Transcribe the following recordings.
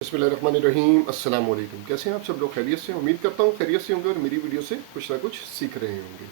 बिस्मिल्लाहिर्रहमानिर्रहीम। अस्सलाम वालेकुम। कैसे हैं आप सब लोग? खैरियत से? उम्मीद करता हूँ खैरियत से होंगे और मेरी वीडियो से कुछ ना कुछ सीख रहे होंगे।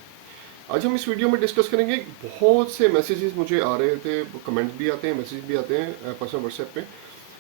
आज हम इस वीडियो में डिस्कस करेंगे, बहुत से मैसेजेस मुझे आ रहे थे, कमेंट्स भी आते हैं, मैसेज भी आते हैं पर्सनल व्हाट्सएप पे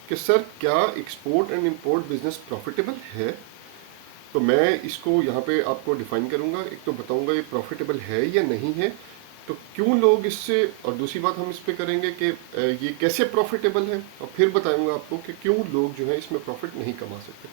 कि सर क्या export and import business profitable है। तो मैं इसको यहाँ पे आपको डिफाइन करूँगा। एक तो बताऊँगा ये प्रॉफिटेबल है या नहीं है, तो क्यों लोग इससे, और दूसरी बात हम इस पे करेंगे कि ये कैसे प्रॉफिटेबल है, और फिर बताऊँगा आपको कि क्यों लोग जो है इसमें प्रॉफिट नहीं कमा सकते।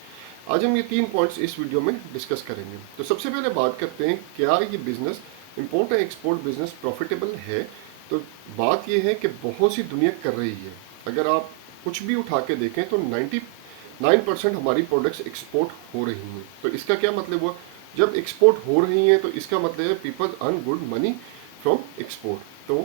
आज हम ये 3 पॉइंट्स इस वीडियो में डिस्कस करेंगे। तो सबसे पहले बात करते हैं, क्या ये business import and export business profitable है। तो बात ये है कि बहुत सी दुनिया कर रही है। अगर आप कुछ भी उठा के देखें तो 99% हमारी प्रोडक्ट्स एक्सपोर्ट हो रही हैं। तो इसका क्या मतलब हुआ? जब एक्सपोर्ट हो रही हैं तो इसका मतलब है people earn good money from export. तो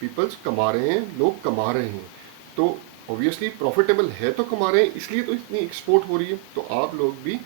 पीपल्स कमा रहे हैं, लोग कमा रहे हैं, तो ऑब्वियसली प्रॉफिटेबल है, तो कमा रहे हैं, इसलिए तो इतनी एक्सपोर्ट हो रही है। तो आप लोग भी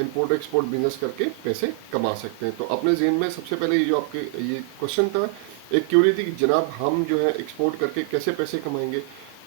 इंपोर्ट एक्सपोर्ट बिजनेस करके पैसे कमा सकते हैं। तो अपने जेहन में सबसे पहले ये जो आपके ये क्वेश्चन था, एक क्यूरी थी कि जनाब हम जो है एक्सपोर्ट करके कैसे पैसे कमाएंगे।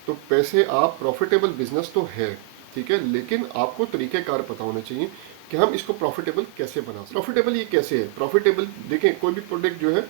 तो पैसे आप प्रॉफिटेबल बिजनेस तो है, ठीक है, लेकिन आपको तरीक़ेकार पता होना चाहिए कि हम इसको प्रॉफिटेबल कैसे बना सकते हैं। प्रॉफिटेबल ये कैसे है? प्रॉफिटेबल देखें, कोई भी प्रोडक्ट जो है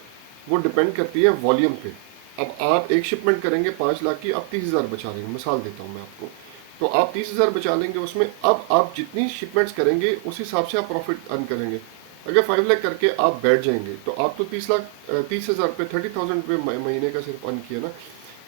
वो डिपेंड करती है वॉल्यूम पे। अब आप एक शिपमेंट करेंगे 5 लाख की, आप 30,000 बचा लेंगे, मिसाल देता हूँ मैं आपको। तो आप 30,000 बचा लेंगे उसमें, अब आप जितनी शिपमेंट्स करेंगे उस हिसाब से आप प्रॉफिट अर्न करेंगे। अगर 5 लाख करके आप बैठ जाएंगे तो आप तो 30,000 पे 30,000 पे महीने का सिर्फ अर्न किया ना।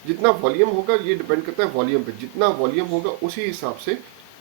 जितना वॉल्यूम होगा, ये डिपेंड करता है वॉल्यूम पे, जितना वॉल्यूम होगा उसी हिसाब से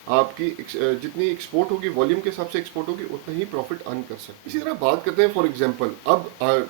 आपकी जितनी एक्सपोर्ट होगी, वॉल्यूम के हिसाब से एक्सपोर्ट होगी, उतना ही प्रॉफिट अर्न कर सकते हैं। इसी तरह बात करते हैं, फॉर एग्जांपल, अब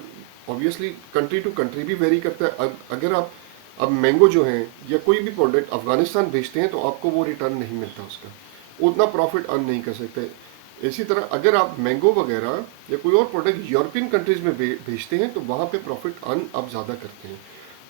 ऑब्वियसली कंट्री टू कंट्री भी वेरी करता है। अगर आप अब मैंगो जो है या कोई भी प्रोडक्ट अफगानिस्तान भेजते हैं तो आपको वो रिटर्न नहीं मिलता, उसका उतना प्रॉफिट अर्न नहीं कर सकते। इसी तरह अगर आप मैंगो वगैरह या कोई और प्रोडक्ट यूरोपियन कंट्रीज में भेजते हैं तो वहाँ पे प्रॉफिट अर्न आप ज़्यादा करते हैं।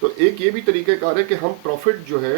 तो एक ये भी तरीक़ाकार है कि हम प्रॉफिट जो है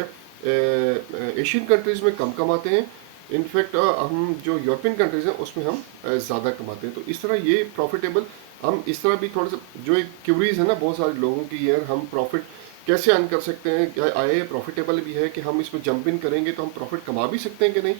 एशियन कंट्रीज़ में कम कमाते हैं, इनफैक्ट हम जो यूरोपियन कंट्रीज़ हैं उसमें हम ज़्यादा कमाते हैं। तो इस तरह ये प्रॉफिटेबल, हम इस तरह भी थोड़ा सा जो एक क्यूरीज है ना बहुत सारे लोगों की, यार हम प्रॉफिट कैसे अर्न कर सकते हैं, क्या आए प्रॉफिटेबल भी है कि हम इसमें जंप इन करेंगे तो हम प्रॉफिट कमा भी सकते हैं कि नहीं।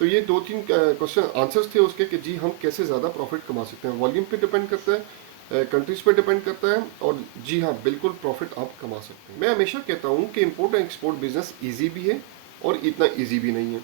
तो ये 2-3 क्वेश्चन आंसर्स थे उसके कि जी हम कैसे ज़्यादा प्रॉफिट कमा सकते हैं। वॉल्यूम पे डिपेंड करता है, कंट्रीज पे डिपेंड करता है, और जी हाँ बिल्कुल प्रॉफिट आप कमा सकते हैं। मैं हमेशा कहता हूँ कि import and export business easy भी है और इतना ईजी भी नहीं है।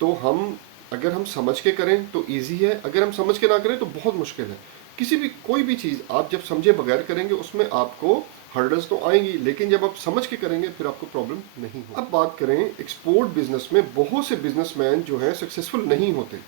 तो हम अगर हम समझ के करें तो ईजी है, अगर हम समझ के ना करें तो बहुत मुश्किल है। किसी भी कोई भी चीज़ आप जब समझे बगैर करेंगे उसमें आपको हर्डल्स तो आएंगी, लेकिन जब आप समझ के करेंगे फिर आपको प्रॉब्लम नहीं हो। अब बात करें एक्सपोर्ट बिजनेस में, बहुत से बिजनेसमैन जो है सक्सेसफुल नहीं होते।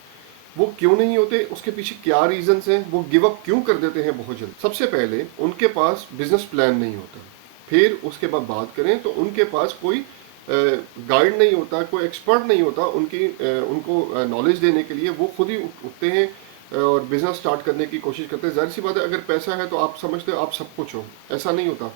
वो क्यों नहीं होते, उसके पीछे क्या रीजंस हैं, वो गिव अप क्यों कर देते हैं बहुत जल्द? सबसे पहले उनके पास बिजनेस प्लान नहीं होता। फिर उसके बाद बात करें तो उनके पास कोई गाइड नहीं होता, कोई एक्सपर्ट नहीं होता उनको नॉलेज देने के लिए। वो खुद ही उठते हैं और बिजनेस स्टार्ट करने की कोशिश करते हैं। जाहिर सी बात है, अगर पैसा है तो आप समझते हो आप सब कुछ हो, ऐसा नहीं होता।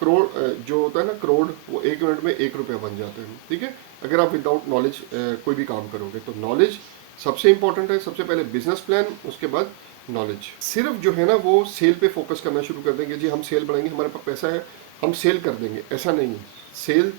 करोड़ जो होता है ना, करोड़, वो 1 मिनट में 1 रुपया बन जाते हैं, ठीक है, अगर आप विदाउट नॉलेज कोई भी काम करोगे। तो नॉलेज सबसे इंपॉर्टेंट है। सबसे पहले बिजनेस प्लान, उसके बाद नॉलेज। सिर्फ जो है ना वो सेल पे फोकस करना शुरू कर देंगे, जी हम सेल बढ़ाएंगे, हमारे पास पैसा है, हम सेल कर देंगे, ऐसा नहीं है। सेल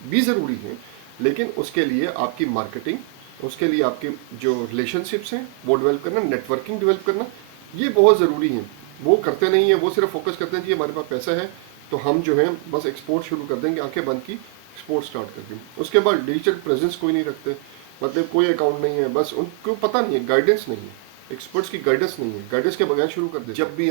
भी ज़रूरी है, लेकिन उसके लिए आपकी मार्केटिंग, उसके लिए आपके जो रिलेशनशिप्स हैं वो डेवलप करना, नेटवर्किंग डेवलप करना, ये बहुत ज़रूरी है। वो करते नहीं है, वो सिर्फ फोकस करते हैं जी हमारे पास पैसा है तो हम जो है बस एक्सपोर्ट शुरू कर देंगे, आंखें बंद की एक्सपोर्ट स्टार्ट कर देंगे। उसके बाद डिजिटल प्रेजेंस कोई नहीं रखते, मतलब कोई अकाउंट नहीं है, बस उनको पता नहीं है, गाइडेंस नहीं है, एक्सपर्ट्स की गाइडेंस नहीं है, गाइडेंस के बगैर शुरू कर दे। जब भी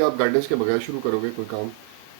आप गाइडेंस के बगैर शुरू करोगे कोई काम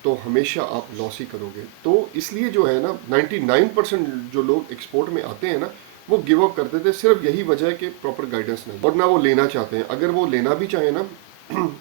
तो हमेशा आप लॉस ही करोगे। तो इसलिए जो है ना 99% जो लोग एक्सपोर्ट में आते हैं ना वो गिव अप करते थे, सिर्फ यही वजह है कि प्रॉपर गाइडेंस नहीं, और ना वो लेना चाहते हैं। अगर वो लेना भी चाहें ना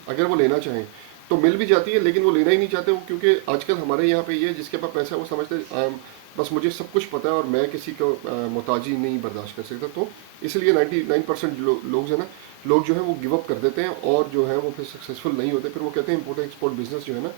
अगर वो लेना चाहें तो मिल भी जाती है, लेकिन वो लेना ही नहीं चाहते वो, क्योंकि आजकल हमारे यहाँ पे ये जिसके पास पैसा है वो समझते बस मुझे सब कुछ पता है और मैं किसी को मोहताजी नहीं बर्दाश्त कर सकता। तो इसलिए 99% लोग जो है ना, लोग जो है वो गिव अप कर देते हैं और जो है वो फिर सक्सेसफुल नहीं होते। फिर वो कहते हैं इम्पोर्ट एक्सपोर्ट बिजनेस जो है ना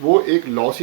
वो एक लॉस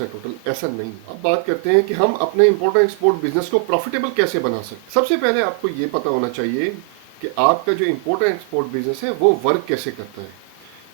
है टोटल, ऐसा नहीं। अब बात करते हैं कि हम अपने इम्पोर्ट एक्सपोर्ट बिजनेस को प्रॉफिटेबल कैसे बना सकते। सबसे पहले आपको ये पता होना चाहिए कि आपका जो इम्पोर्ट एक्सपोर्ट बिजनेस है वो वर्क कैसे करता है।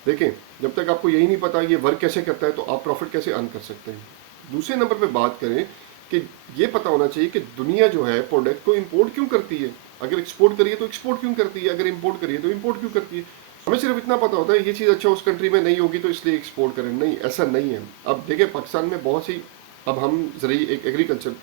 देखें, जब तक आपको यही नहीं पता ये वर्क कैसे करता है तो आप प्रॉफिट कैसे अर्न कर सकते हैं। दूसरे नंबर पे बात करें कि ये पता होना चाहिए कि दुनिया जो है प्रोडक्ट को इंपोर्ट क्यों करती है। अगर एक्सपोर्ट करिए तो एक्सपोर्ट क्यों करती है, अगर इंपोर्ट करिए तो इंपोर्ट क्यों करती है। हमें सिर्फ इतना पता होता है ये चीज़ अच्छा उस कंट्री में नहीं होगी तो इसलिए एक्सपोर्ट करें, नहीं ऐसा नहीं है। अब देखिए पाकिस्तान में बहुत सी, अब हम जरिए एक एग्रीकल्चर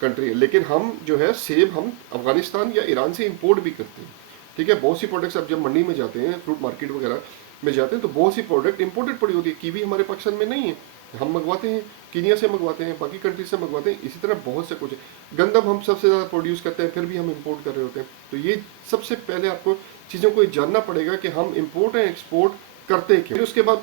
कंट्री है, लेकिन हम जो है सेब हम अफगानिस्तान या ईरान से इंपोर्ट भी करते हैं, ठीक है। बहुत सी प्रोडक्ट्स अब जब मंडी में जाते हैं, फ्रूट मार्केट वगैरह में जाते हैं, तो बहुत सी प्रोडक्ट इंपोर्टेड पड़ी होती है। कीवी हमारे पाकिस्तान में नहीं है, हम मंगवाते हैं, कीनिया से मंगवाते हैं, बाकी कंट्री से मंगवाते हैं। इसी तरह बहुत से कुछ है। गंदम हम सबसे ज़्यादा प्रोड्यूस करते हैं, फिर भी हम इंपोर्ट कर रहे होते हैं। तो ये सबसे पहले आपको चीज़ों को जानना पड़ेगा कि हम इंपोर्ट एंड एक्सपोर्ट करते क्यों। फिर उसके बाद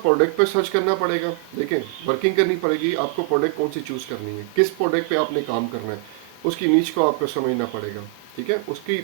प्रोडक्ट पे सर्च करना पड़ेगा, देखें वर्किंग करनी पड़ेगी, आपको प्रोडक्ट कौन सी चूज़ करनी है, किस प्रोडक्ट पे आपने काम करना है, उसकी नीच को आपको समझना पड़ेगा, ठीक है। उसकी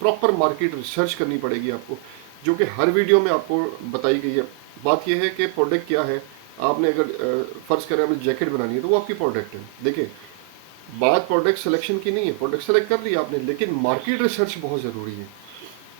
प्रॉपर मार्केट रिसर्च करनी पड़ेगी आपको, जो कि हर वीडियो में आपको बताई गई है। बात यह है कि प्रोडक्ट क्या है, आपने अगर फ़र्ज़ करें हमें जैकेट बनानी है तो वो आपकी प्रोडक्ट है। देखिए बात प्रोडक्ट सिलेक्शन की नहीं है, प्रोडक्ट सेलेक्ट कर लिया आपने, लेकिन मार्केट रिसर्च बहुत ज़रूरी है।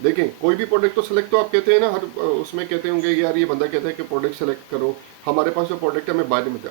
देखें कोई भी प्रोडक्ट तो सेलेक्ट, तो आप कहते हैं ना हर उसमें कहते होंगे यार ये बंदा कहता है कि प्रोडक्ट सेलेक्ट करो, हमारे पास जो प्रोडक्ट है हमें बाहर नहीं मिलता।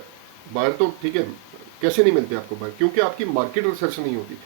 बाहर तो ठीक है, कैसे नहीं मिलते आपको बाहर, क्योंकि आपकी मार्केट रिसर्च नहीं होती।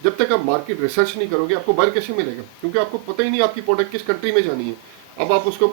जब तक आप मार्केट रिसर्च नहीं करोगे आपको बाहर कैसे मिलेगा, क्योंकि आपको पता ही नहीं आपकी प्रोडक्ट किस कंट्री में जानी है। अब आप उसको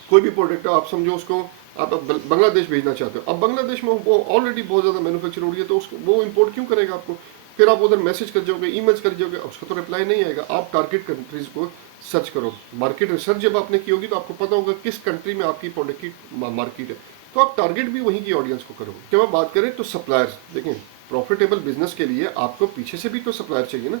कोई भी प्रोडक्ट आप समझो उसको आप बांग्लादेश भेजना चाहते हो, अब बांग्लादेश में वो ऑलरेडी बहुत ज़्यादा मैन्युफैक्चर हो रही है, तो उसको वो इंपोर्ट क्यों करेगा आपको। फिर आप उधर मैसेज कर जाओगे, ईमेल्स कर जाओगे, उसका तो रिप्लाई नहीं आएगा। आप टारगेट कंट्रीज को सर्च करो, मार्केट रिसर्च जब आपने की होगी तो आपको पता होगा किस कंट्री में आपकी प्रोडक्ट की मार्केट है, तो आप टारगेट भी वहीं की ऑडियंस को करोगे। जब आप बात करें तो सप्लायर्स, देखें प्रॉफिटेबल बिजनेस के लिए आपको पीछे से भी तो सप्लायर चाहिए ना।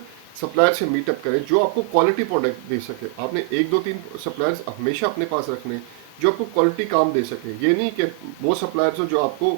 सप्लायर से मीटअप करें जो आपको क्वालिटी प्रोडक्ट दे सके। आपने 1 2 3 सप्लायर्स हमेशा अपने पास रखने जो आपको क्वालिटी काम दे सके। ये नहीं कि वो सप्लायर्स हो जो आपको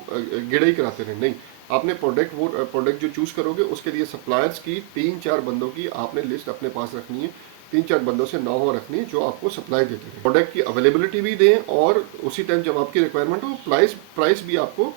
गिड़ाई कराते रहे, नहीं। आपने वो प्रोडक्ट जो चूज़ करोगे उसके लिए सप्लायर्स की 3 4 बंदों की आपने लिस्ट अपने पास रखनी है, 3 4 बंदों से ना हो रखनी है जो आपको सप्लाई देते हैं, प्रोडक्ट की अवेलेबिलिटी भी दें, और उसी टाइम जब आपकी रिक्वायरमेंट हो प्राइस भी आपको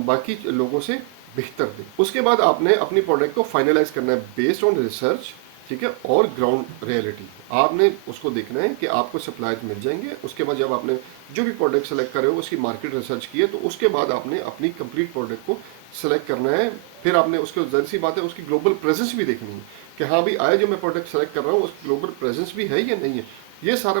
बाकी लोगों से बेहतर दें। उसके बाद आपने अपनी प्रोडक्ट को फाइनलाइज करना है बेस्ड ऑन रिसर्च, ठीक है, और ग्राउंड रियलिटी। आपने उसको देखना है कि आपको सप्लायर्स मिल जाएंगे। उसके बाद जब आपने जो भी प्रोडक्ट सेलेक्ट करे हो उसकी मार्केट रिसर्च की है, तो उसके बाद आपने अपनी कंप्लीट प्रोडक्ट को सेलेक्ट करना है। फिर आपने उसको जाहिर सी बात है उसकी ग्लोबल प्रेजेंस भी देखनी है कि हाँ भाई आया जो मैं प्रोडक्ट सेलेक्ट कर रहा हूँ उस ग्लोबल प्रेजेंस भी है या नहीं है। ये सारा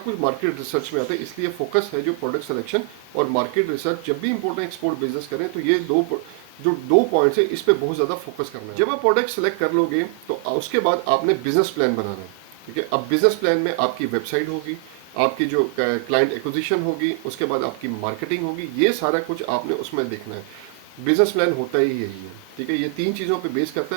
कुछ मार्केट रिसर्च में आता है, इसलिए फोकस है जो प्रोडक्ट सिलेक्शन और मार्केट रिसर्च। जब भी इंपोर्ट एक्सपोर्ट बिजनेस करें तो ये दो पॉइंट्स है, इस पे बहुत ज़्यादा फोकस करना है। जब आप प्रोडक्ट सेलेक्ट कर लोगे तो उसके बाद आपने बिजनेस प्लान बनाना है, ठीक है। अब बिजनेस प्लान में आपकी वेबसाइट होगी, आपकी जो क्लाइंट एक्विजिशन होगी, उसके बाद आपकी मार्केटिंग होगी, ये सारा कुछ आपने उसमें देखना है। बिजनेस प्लान होता ही यही है, ठीक है। ये 3 चीज़ों पे बेस करता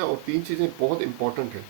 है और 3 चीज़ें बहुत इंपॉर्टेंट है।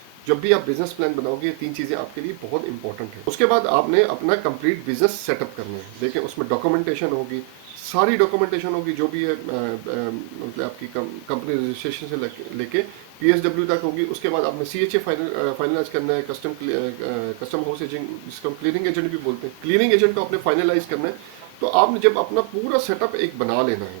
जब भी आप बिजनेस प्लान बनाओगे ये 3 चीज़ें आपके लिए बहुत इंपॉर्टेंट है। उसके बाद आपने अपना कंप्लीट बिजनेस सेटअप करना है। देखिए उसमें डॉक्यूमेंटेशन होगी, सारी डॉक्यूमेंटेशन होगी जो भी है, मतलब आपकी कंपनी रजिस्ट्रेशन से लेके PSW तक होगी। उसके बाद आपने CHA फाइनलाइज करना है, कस्टम हाउस एजेंट जिसको क्लीनिंग एजेंट भी बोलते हैं, क्लीनिंग एजेंट को आपने फाइनलाइज करना है। तो आपने जब अपना पूरा सेटअप एक बना लेना है,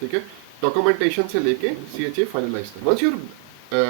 ठीक है, डॉक्यूमेंटेशन से लेके CHA फाइनलाइज करना।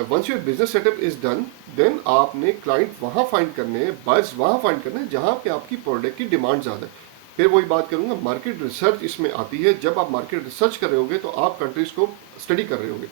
Once your business setup is done, then आपने क्लाइंट वहाँ फाइंड करने हैं, बायर्स वहाँ फाइंड करने हैं जहाँ पे आपकी प्रोडक्ट की डिमांड ज़्यादा है। फिर वही बात करूंगा, मार्केट रिसर्च इसमें आती है। जब आप मार्केट रिसर्च कर रहे होगे तो आप कंट्रीज को स्टडी कर रहे होगे।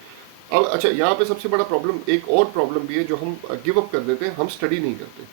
अब अच्छा यहाँ पे सबसे बड़ा प्रॉब्लम, एक और प्रॉब्लम भी है जो हम गिव अप कर देते हैं, हम स्टडी नहीं करते,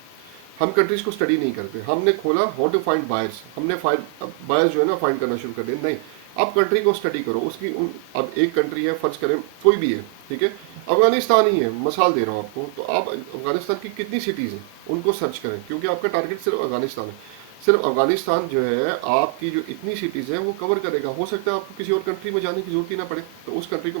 हम कंट्रीज को स्टडी नहीं करते। हमने खोला हाउ टू फाइंड बायर्स, हमने बायर्स जो है ना फाइंड करना शुरू कर दिया। नहीं, आप कंट्री को स्टडी करो, उसकी अब एक कंट्री है, फर्ज करें कोई भी है, ठीक है, अफगानिस्तान ही है, मिसाल दे रहा हूँ आपको, तो आप अफगानिस्तान की कितनी सिटीज़ हैं उनको सर्च करें, क्योंकि आपका टारगेट सिर्फ अफगानिस्तान है। सिर्फ अफगानिस्तान जो है आपकी जो इतनी सिटीज़ हैं वो कवर करेगा। हो सकता है आपको किसी और कंट्री में जाने की जरूरत ही ना पड़े, तो उस कंट्री को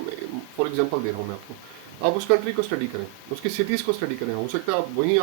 फॉर एग्जांपल दे रहा हूँ मैं आपको, आप उस कंट्री को स्टडी करें, उसकी सिटीज़ को स्टडी करें। हो सकता है आप वहीं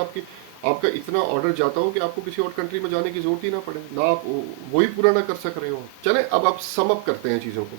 आपका इतना ऑर्डर जाता हो कि आपको किसी और कंट्री में जाने की जरूरत ही ना पड़े, ना आप वही पूरा ना कर सक रहे हो। चलें अब आप सम अप करते हैं चीज़ों को।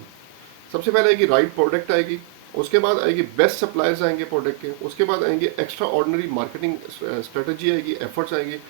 सबसे पहले आएगी राइट प्रोडक्ट आएगी, उसके बाद आएगी बेस्ट सप्लायर्स आएंगे प्रोडक्ट के, उसके बाद आएंगे एक्स्ट्रा ऑर्डिनरी मार्केटिंग स्ट्रेटजी आएगी, एफर्ट्स आएंगे।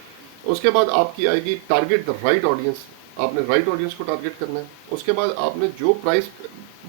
उसके बाद आपकी आएगी टारगेट द राइट ऑडियंस, आपने राइट ऑडियंस को टारगेट करना है। उसके बाद आपने जो प्राइस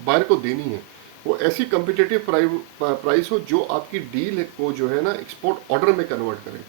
बायर को देनी है वो ऐसी कम्पिटिटिव प्राइस हो जो आपकी डील को जो है ना एक्सपोर्ट ऑर्डर में कन्वर्ट करे।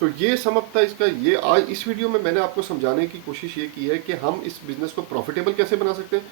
तो ये समझता इसका, ये आज इस वीडियो में मैंने आपको समझाने की कोशिश ये की है कि हम इस बिज़नेस को प्रॉफिटेबल कैसे बना सकते हैं,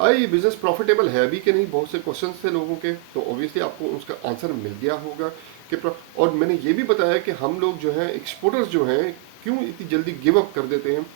ये बिज़नेस प्रॉफिटेबल है भी कि नहीं, बहुत से क्वेश्चन थे लोगों के, तो ऑब्वियसली आपको उसका आंसर मिल गया होगा कि और मैंने ये भी बताया कि हम लोग जो हैं एक्सपोर्टर्स जो हैं क्यों इतनी जल्दी गिव अप कर देते हैं,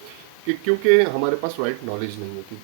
कि क्योंकि हमारे पास राइट नॉलेज नहीं होती।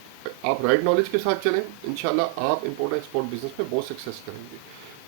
आप राइट नॉलेज के साथ चलें, इंशाल्लाह आप इंपोर्ट एक्सपोर्ट बिजनेस में बहुत सक्सेस करेंगे।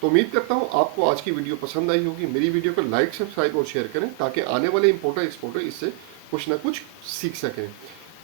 तो उम्मीद करता हूँ आपको आज की वीडियो पसंद आई होगी। मेरी वीडियो को लाइक, सब्सक्राइब और शेयर करें ताकि आने वाले इंपोर्टर एक्सपोर्टर इससे कुछ ना कुछ सीख सकें।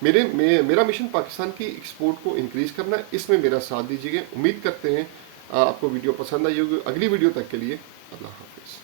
मेरा मिशन पाकिस्तान की एक्सपोर्ट को इंक्रीज करना है, इसमें मेरा साथ दीजिएगा। उम्मीद करते हैं आपको वीडियो पसंद आई होगी। अगली वीडियो तक के लिए अल्लाह हाफिज़।